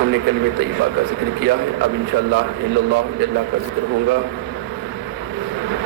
ہم نے کلمہ طیبہ کا ذکر کیا ہے، اب انشاءاللہ اللہ کا ذکر ہوگا۔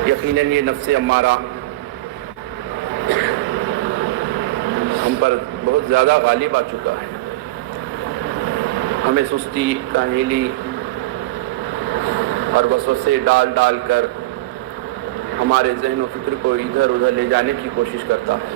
یقیناً یہ نفس امارہ ہم پر بہت زیادہ غالب آ چکا ہے، ہمیں سستی، کاہلی اور وسوسے ڈال ڈال کر ہمارے ذہن و فکر کو ادھر ادھر لے جانے کی کوشش کرتا ہے۔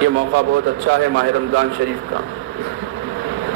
یہ موقع بہت اچھا ہے ماہ رمضان شریف کا،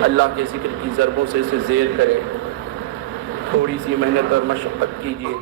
اللہ کے ذکر کی ضربوں سے اسے زیر کرے، تھوڑی سی محنت اور مشقت کیجیے،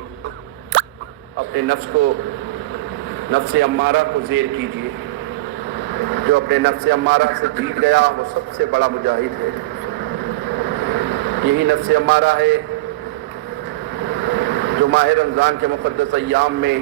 اپنے نفس امارہ کو زیر کیجیے۔ جو اپنے نفس امارہ سے جیت گیا وہ سب سے بڑا مجاہد ہے۔ یہی نفس امارہ ہے جو ماہ رمضان کے مقدس ایام میں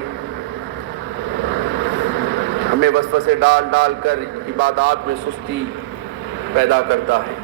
ہمیں وسوسے ڈال ڈال کر عبادات میں سستی پیدا کرتا ہے۔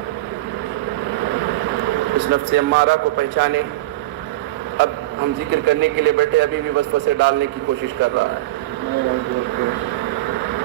اس نفس امارہ کو پہچانے۔ اب ہم ذکر کرنے کے لیے بیٹھے، ابھی بھی وسوسے ڈالنے کی کوشش کر رہا ہے۔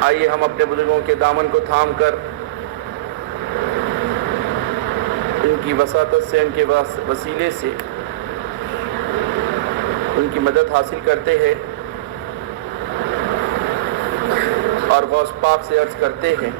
آئیے ہم اپنے بزرگوں کے دامن کو تھام کر ان کی وساطت سے، ان کے وسیلے سے ان کی مدد حاصل کرتے ہیں اور غوث پاک سے عرض کرتے ہیں،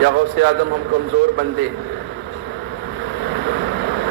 یا غوث اعظم ہم کمزور بندے،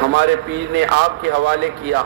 ہمارے پیر نے آپ کے حوالے کیا،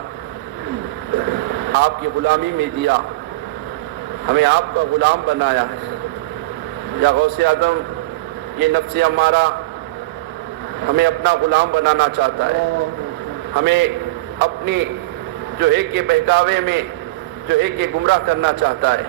آپ کی غلامی میں دیا، ہمیں آپ کا غلام بنایا ہے۔ یا غوث اعظم یہ نفس امارہ ہمیں اپنا غلام بنانا چاہتا ہے، ہمیں اپنی جو ہے کہ بہکاوے میں جو ہے کہ گمراہ کرنا چاہتا ہے۔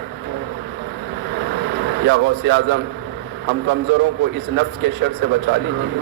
یا غوث اعظم ہم کمزوروں کو اس نفس کے شر سے بچا لیجیے۔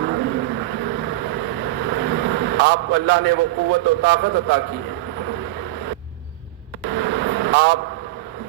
آپ کو اللہ نے وہ قوت و طاقت عطا کی ہے، آپ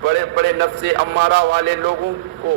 بڑے بڑے نفس امارہ والے لوگوں کو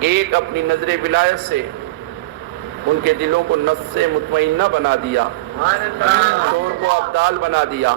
ایک اپنی نظر ولایت سے ان کے دلوں کو نفس مطمئنہ بنا دیا، شور کو ابدال بنا دیا،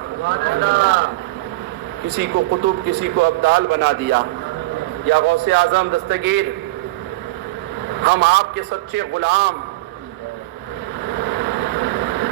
کسی کو قطب کسی کو ابدال بنا دیا۔ یا غوث اعظم دستگیر ہم آپ کے سچے غلام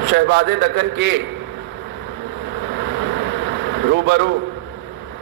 شہباز دکن کے روبرو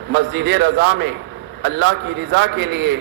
مسجد رضا میں اللہ کی رضا کے لیے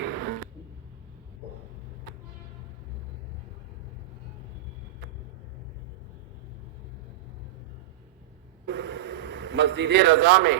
مسجد رضا میں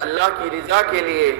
اللہ کی رضا کے لیے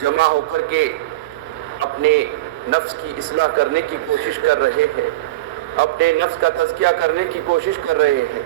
جمع ہو کر کے اپنے نفس کی اصلاح کرنے کی کوشش کر رہے ہیں، اپنے نفس کا تزکیہ کرنے کی کوشش کر رہے ہیں۔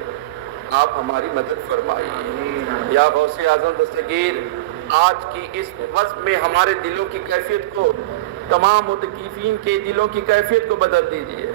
آپ ہماری مدد فرمائیے۔ یا غوث اعظم دستگیر آج کی اس وقت میں ہمارے دلوں کی کیفیت کو، تمام متقیفین کے دلوں کی کیفیت کو بدل دیجیے،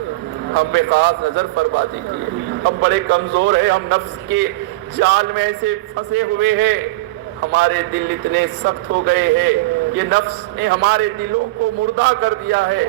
ہم پہ خاص نظر فرما دیجیے۔ ہم بڑے کمزور ہیں، ہم نفس کے جال میں ایسے پھنسے ہوئے ہیں، ہمارے دل اتنے سخت ہو گئے ہیں، یہ نفس نے ہمارے دلوں کو مردہ کر دیا ہے۔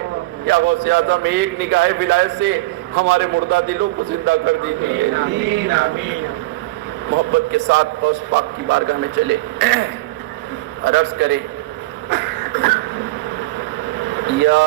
یا غوث اعظم ایک نگاہ ولایت سے ہمارے مردہ دلوں کو زندہ کر دیجیے۔ محبت کے ساتھ غوث پاک کی بارگاہ میں چلے اور عرض کرے، یا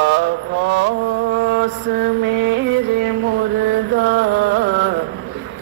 غوث میرے مردہ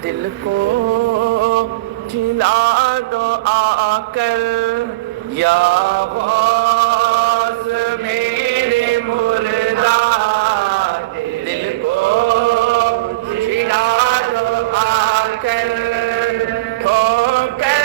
دل کو جلا دو آ کر، یا غوث میرے مردہ دل کو جلا دو آ کر، ٹھوکر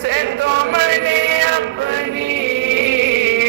سے تم نے اپنی،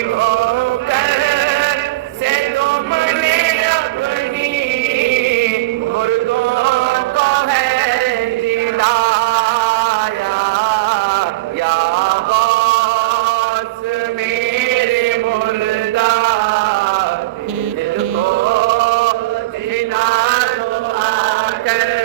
ٹھوکر سے تم نے اپنی مردوں کو ہے جلایا۔ یا غوث میرے مردہ دل کو جلا دو آ کر،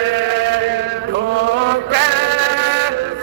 ٹھوکر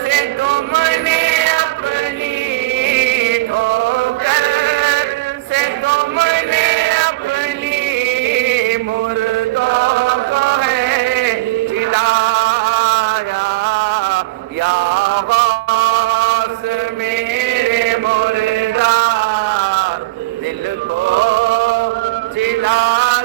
سے تم نے اپنی، ٹھوکر سے تم نے اپنی مردوں کو ہے جلایا۔ یا غوث میرے مردہ دل کو جلا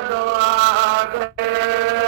دو آ کر،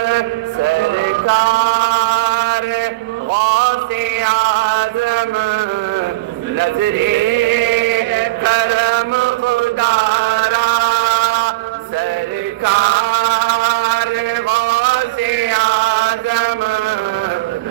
کار غوث اعظم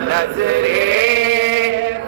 نظرِ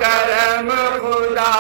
کرم خدا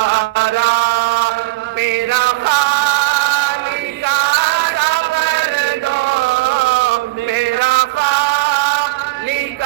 را میرا خالق صبر دو میرا خالق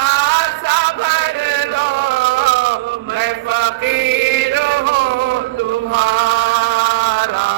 صبر دو میں فقیر ہوں تمہارا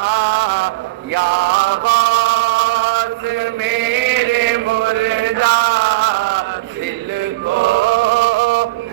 یا غوث میرے مردہ دل کو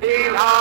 دلا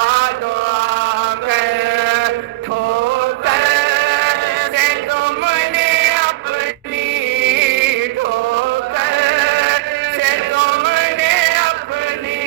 دو آ کر ٹھوکر سے تم نے اپنی ٹھوکر سے تم نے اپنی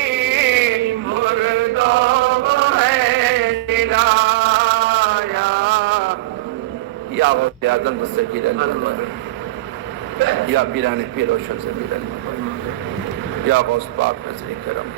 مردوں کو ہے دلایا یا غوث اعظم دستگیر اللہ یا پیران پیر روشن سے ملن یا غوث پاک نظر کرم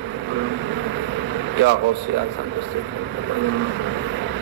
یا غوث اعظم دستگیر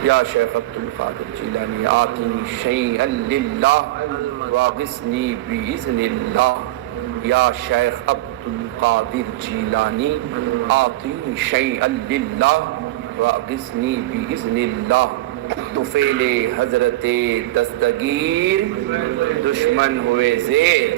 یا شیخ عبد القادر جیلانی آتنی شیئا للہ واغثنی بإذن اللہ یا شیخ عبد القادر جیلانی آتنی شیئا للہ واغثنی بإذن اللہ طفیل حضرت دستگیر دشمن ہوئے زیر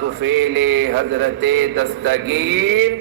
طفیل حضرت دستگیر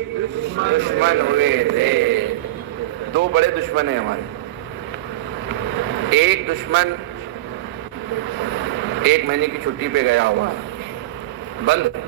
دشمن ہوئے زیر دو بڑے دشمن ہیں ہمارے ایک دشمن ایک مہینے کی چھٹی پہ گیا ہوا ہے بند ہے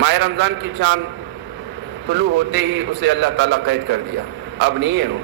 ماہ رمضان کی چاند طلوع ہوتے ہی اسے اللہ تعالیٰ قید کر دیا اب نہیں ہے وہ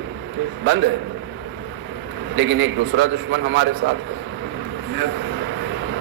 بند ہے لیکن ایک دوسرا دشمن ہمارے ساتھ ہے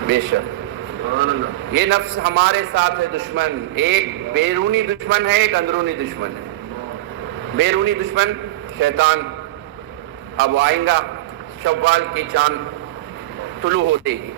بے شک یہ نفس ہمارے ساتھ ہے دشمن ایک بیرونی دشمن ہے ایک اندرونی دشمن ہے بیرونی دشمن شیطان اب آئیں گا شوال کی چاند طلوع ہوتے ہی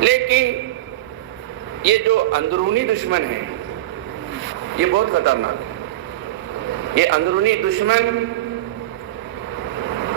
لیکن یہ جو اندرونی دشمن ہے یہ بہت خطرناک ہے یہ اندرونی دشمن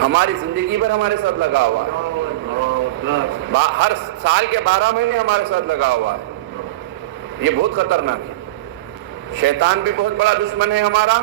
ہماری زندگی پر ہمارے ساتھ لگا ہوا ہے ہر سال کے 12 مہینے ہمارے ساتھ لگا ہوا ہے یہ بہت خطرناک ہے شیطان بھی بہت بڑا دشمن ہے ہمارا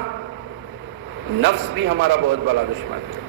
نفس بھی ہمارا بہت بڑا دشمن ہے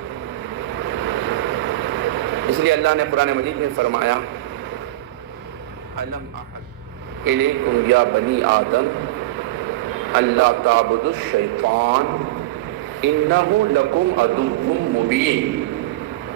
اس لیے اللہ نے قرآن مجید میں فرمایا الم احد الیکم یا بنی آدم اللہ تعبدوا الشیطان انہ لکم عدو مبین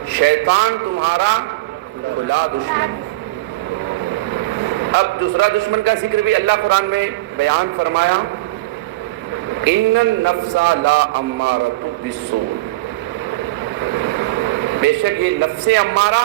شیطان تمہارا کھلا دشمن ہے اب دوسرا دشمن کا ذکر بھی اللہ قرآن میں بیان فرمایا ان النفس لا امارۃ بالسوء بے شک یہ نفس امارہ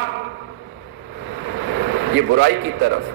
یہ برائی کی طرف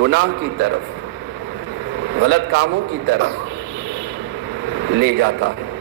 گناہ کی طرف غلط کاموں کی طرف لے جاتا ہے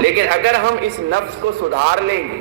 لیکن اگر ہم اس نفس کو سدھار لیں گے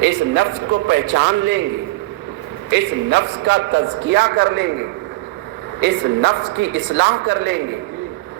اس نفس کو پہچان لیں گے اس نفس کا تزکیہ کر لیں گے اس نفس کی اصلاح کر لیں گے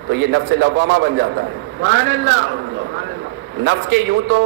تو یہ نفس لوامہ بن جاتا ہے نفس کے یوں تو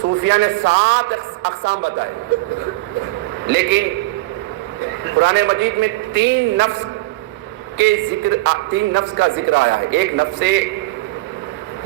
صوفیہ نے 7 اقسام بتائے لیکن قرآن مجید میں 3 نفس کا ذکر آیا ہے ایک نفس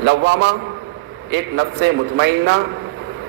لوامہ ایک نفس مطمئنہ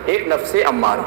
ایک نفس امارہ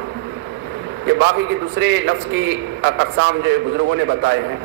یہ باقی کے دوسرے نفس کی اقسام جو بزرگوں نے بتائے ہیں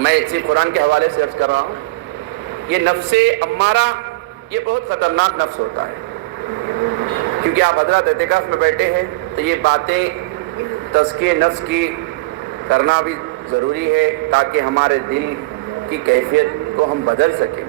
میں صرف قرآن کے حوالے سے عرض کر رہا ہوں یہ نفس امارہ یہ بہت خطرناک نفس ہوتا ہے کیونکہ آپ حضرات اعتکاف میں بیٹھے ہیں تو یہ باتیں تزکیہ نفس کی کرنا بھی ضروری ہے تاکہ ہمارے دل کی کیفیت کو ہم بدل سکیں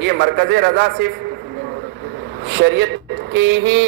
یہ مرکز رضا صرف شریعت کی ہی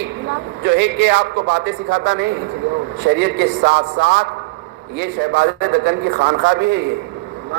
جو ہے کہ آپ کو باتیں سکھاتا نہیں شریعت کے ساتھ ساتھ یہ شہباز دکن کی خانقاہ بھی ہے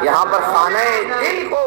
یہاں پر خانہ دل کو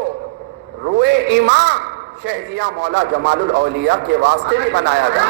روئے ایمان شہزیاں مولا جمال الاولیاء کے واسطے بھی بنایا گیا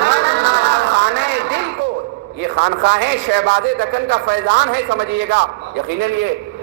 خانہ دل کو یہ خانقاہیں شہباز دکن کا فیضان ہے سمجھیے گا یقیناً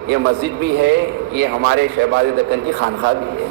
یہ مسجد بھی ہے یہ ہمارے شہباز دکن کی خانقاہ بھی ہے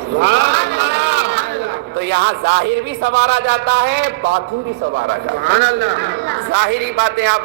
تو یہاں ظاہر بھی سنوارا جاتا ہے باطن بھی سنوارا جاتا ہے ظاہری باتیں آپ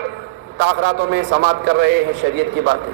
تاخراتوں میں سماعت کر رہے ہیں شریعت کی باتیں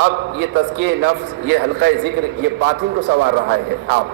اب یہ تزکیہ نفس، یہ حلقہ ذکر، یہ باطن کو سنوار رہا ہے، آپ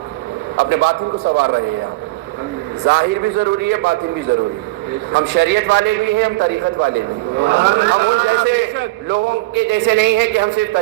اپنے باطن کو سنوار رہے ہیں۔ آپ ظاہر بھی ضروری ہے، باطن بھی ضروری ہے۔ ہم شریعت والے بھی ہیں، ہم طریقت والے بھی ہیں۔ ہم ان جیسے لوگوں کے جیسے نہیں ہیں کہ ہم صرف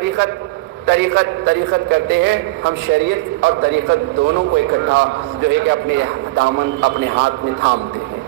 طریقت کرتے ہیں، ہم شریعت اور طریقت دونوں کو اکٹھا جو ہے کہ اپنے دامن اپنے ہاتھ میں تھامتے ہیں۔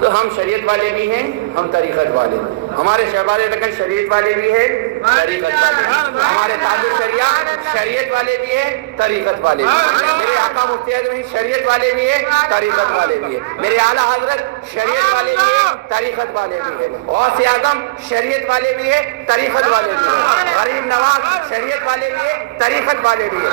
تو ہم شریعت والے بھی ہیں، ہم طریقت والے بھی ہیں۔ ہمارے شہباز دکن شریعت والے بھی ہیں، طریقت والے بھی ہیں۔ ہمارے تاج الشریعہ شریعت والے بھی ہیں، طریقت والے بھی ہیں۔ میرے آقا مفتی اعظم شریعت والے بھی ہیں، طریقت والے بھی ہیں۔ میرے اعلیٰ حضرت شریعت والے بھی ہیں، طریقت والے بھی ہیں۔ غوث اعظم شریعت والے بھی ہیں، طریقت والے بھی ہیں۔ غریب نواز شریعت والے بھی ہیں، طریقت والے بھی ہیں۔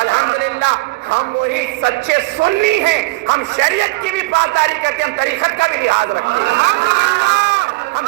الحمدللہ ہم وہی سچے سنی ہیں، ہم شریعت کی بھی پاسداری کرتے ہیں، ہم طریقت کا بھی لحاظ رکھتے ہیں۔ ہم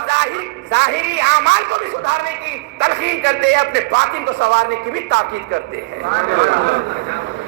ظاہری اعمال کو بھی سدھارنے کی تلقین کرتے ہیں، اپنے باطن کو سنوارنے کی بھی تاکید کرتے ہیں۔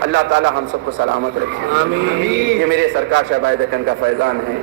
اللہ تعالی ہم سب کو سلامت رکھے۔ آمین۔ یہ میرے سرکار شہباز دکن کا فیضان ہے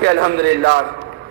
کہ الحمدللہ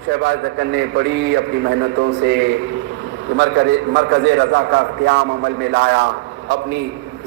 شہباز دکن نے بڑی اپنی محنتوں سے مرکز رضا کا قیام عمل میں لایا۔ اپنی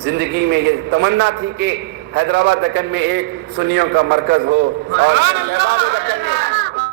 زندگی میں یہ تمنا تھی کہ حیدرآباد دکن میں ایک سنیوں کا مرکز ہو، اور شہباز دکن نے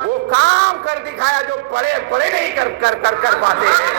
وہ کام کر دکھایا جو بڑے نہیں کر پاتے ہیں۔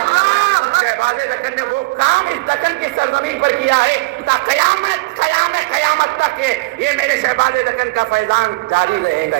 شہباز دکن نے وہ کام اس دکن کی سرزمین پر کیا ہے تا قیامت تک یہ میرے شہباز دکن کا فیضان جاری رہے گا،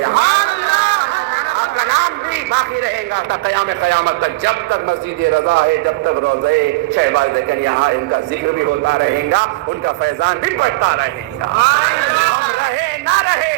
آپ کا نام بھی باقی رہے گا تا قیامت تک۔ جب تک مسجد رضا ہے، جب تک روضہ شہباز دکن یہاں، ان کا ذکر بھی ہوتا رہے گا، ان کا فیضان بھی بڑھتا رہے گا۔ ہم رہے نہ رہے،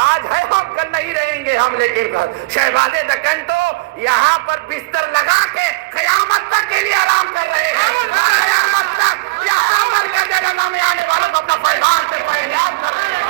آج ہے ہم کل نہیں رہیں گے ہم، لیکن شہباز دکن تو یہاں پر بستر لگا کے قیامت تک کے لیے آرام کر رہے ہیں۔ قیامت تک یہاں مرکز رضا میں آنے والوں کو اپنا فیضان سے فیضان کر رہے ہیں۔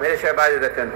میرے شہباز دکن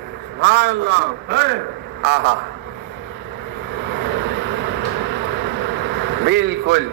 آہا بالکل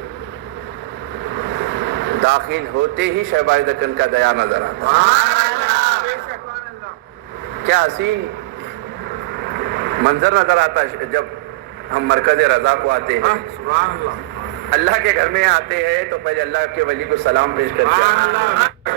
داخل ہوتے ہی شہباز دکن کا دیا نظر آتا۔ کیا حسین منظر نظر آتا ہے جب ہم مرکز رضا کو آتے ہیں، اللہ کے گھر میں آتے ہیں تو پہلے اللہ کے ولی کو سلام پیش کرتے ہیں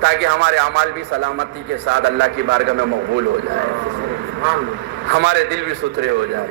تاکہ ہمارے اعمال بھی سلامتی کے ساتھ اللہ کی بارگاہ میں مقبول ہو جائے، ہمارے دل بھی ستھرے ہو جائے،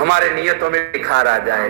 ہمارے نیتوں میں نکھار آ جائے،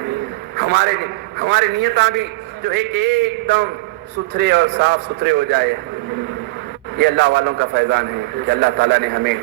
ہمارے نیتاں بھی جو ہے کہ ایک دم ستھرے اور صاف ستھرے ہو جائے۔ یہ اللہ والوں کا فیضان ہے کہ اللہ تعالیٰ نے ہمیں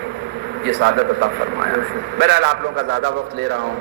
یہ سعادت عطا فرمایا۔ بہرحال آپ لوگوں کا زیادہ وقت لے رہا ہوں،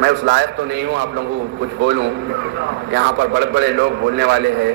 میں اس لائق تو نہیں ہوں آپ لوگوں کو کچھ بولوں، یہاں پر بڑے بڑے لوگ بولنے والے ہیں،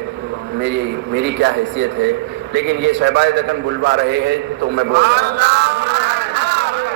میری کیا حیثیت ہے، لیکن یہ شہباز دکن بلوا رہے ہیں تو میں بول رہا ہوں،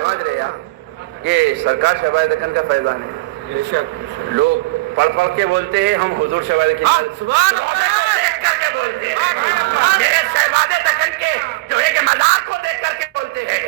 سمجھ رہے آپ، یہ سرکار شہباز دکن کا فیضان ہے۔ لوگ پڑھ کے بولتے ہیں، ہم حضور شہباز دکن دیکھ کر کے بولتے ہیں، میرے شہباز دکن کے جو ہے کہ مزار کو دیکھ کر کے بولتے ہیں۔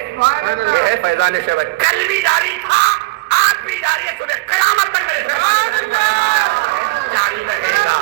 یہ ہے فیضان شہباز، کل بھی جاری تھا، آج بھی جاری ہے، صبح قیامت تک میرے شہباز جاری رہے گا۔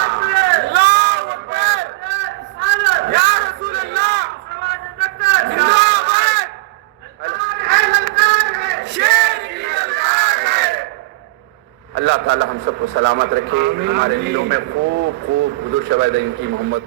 یا رسول اللہ اللہ تعالی ہم سب کو سلامت رکھے، ہمارے دلوں میں خوب حضور شہباز دکن کی محبت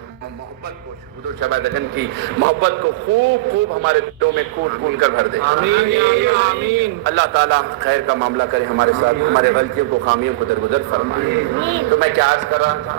کو، حضور شہباز دکن کی محبت کو خوب ہمارے دلوں میں کھول کر بھر دے۔ آمین۔ اللہ تعالیٰ خیر کا معاملہ کرے ہمارے ساتھ، ہمارے غلطیوں کو خامیوں کو درگزر فرمائے۔ تو میں کیا عرض کر رہا تھا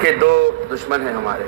کہ دو دشمن ہیں ہمارے،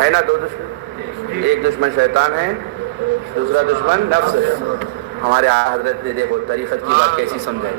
ہے نا، دو دشمن، ایک دشمن شیطان ہے، دوسرا دشمن نفس ہے۔ ہمارے حضرت نے دیکھو طریقت کی بات کیسی سمجھائی،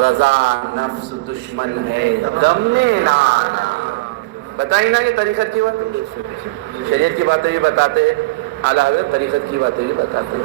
رضا نفس دشمن ہے دم میں نانا، بتائی نا یہ طریقت کی بات، شریعت کی باتیں بھی بتاتے ہیں، اعلیٰ حضرت طریقت کی باتیں بھی بتاتے ہیں،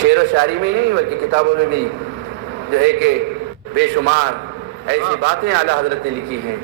شعر و شاعری میں نہیں بلکہ کتابوں میں بھی جو ہے کہ بے شمار ایسی باتیں اعلیٰ حضرت نے لکھی ہیں۔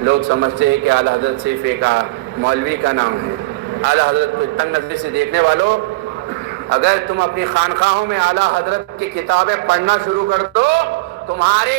لوگ سمجھتے ہیں کہ اعلیٰ حضرت صرف ایک مولوی کا نام ہے۔ اعلیٰ حضرت کو تنگ نظری سے دیکھنے والوں، اگر تم اپنی خانقاہوں میں اعلیٰ حضرت کی کتابیں پڑھنا شروع کر دو، تمہارے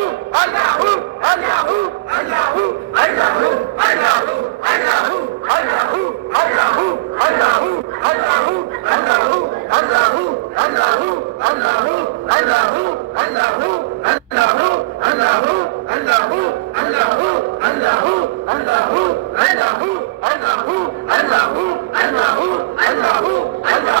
اللہ